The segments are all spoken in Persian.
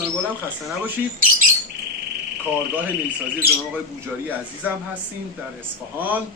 دوستان گلم خسته نباشید. کارگاه نیسازی جناب آقای بوجاری عزیزم هستیم در اصفهان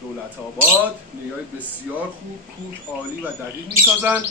دولت آباد. نیای بسیار خوب، کوک عالی و دقیق میسازن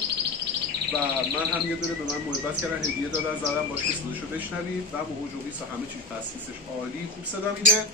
و من هم یه دونه به من محبت کردن، هدیه دادن، زدم باش که صداشو بشنوید و موجودیس و همه چیز تاسیسش عالی، خوب صدا میده.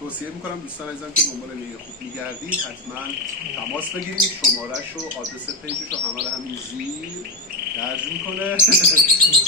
توصیه میکنم دوستان عزیزم که دنبال نیای خوب میگردید حتما تماس بگیرید. شماره‌ش و آدرس پیجش و همه رو همین زیر درج میکنه.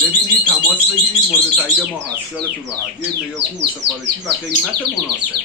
ببینید، تماس بگیرید، مورد تایید ما هست. یادتون راحت یه نیای خوب و سفارشی و قیمت مناسب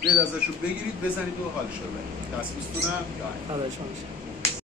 بیاید ازشون بگیرید، بزنید و حالش رو ببرید. دستبوستونم یا